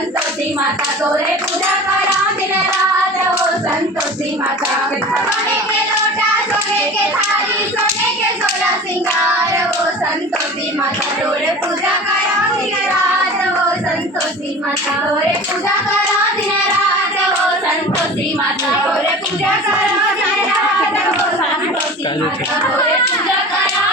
संतोषी माता तोरे पूजा करा दिन रात वो संतोषी माता। सोने के लोटा सोने के थाली सोने के सोलह सिंगार वो संतोषी माता तोरे पूजा करा दिन रात वो संतोषी माता तोरे पूजा करा दिन रात वो संतोषी माता तोरे पूजा करा दिन रात वो संतोषी माता तोरे पूजा करा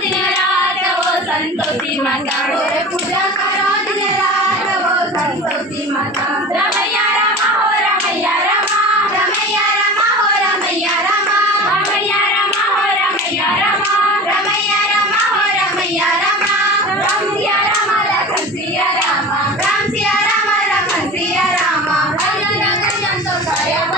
दिन रात वो संतोषी माता तोरे पूजा करा दिन रात वो संतोषी माता।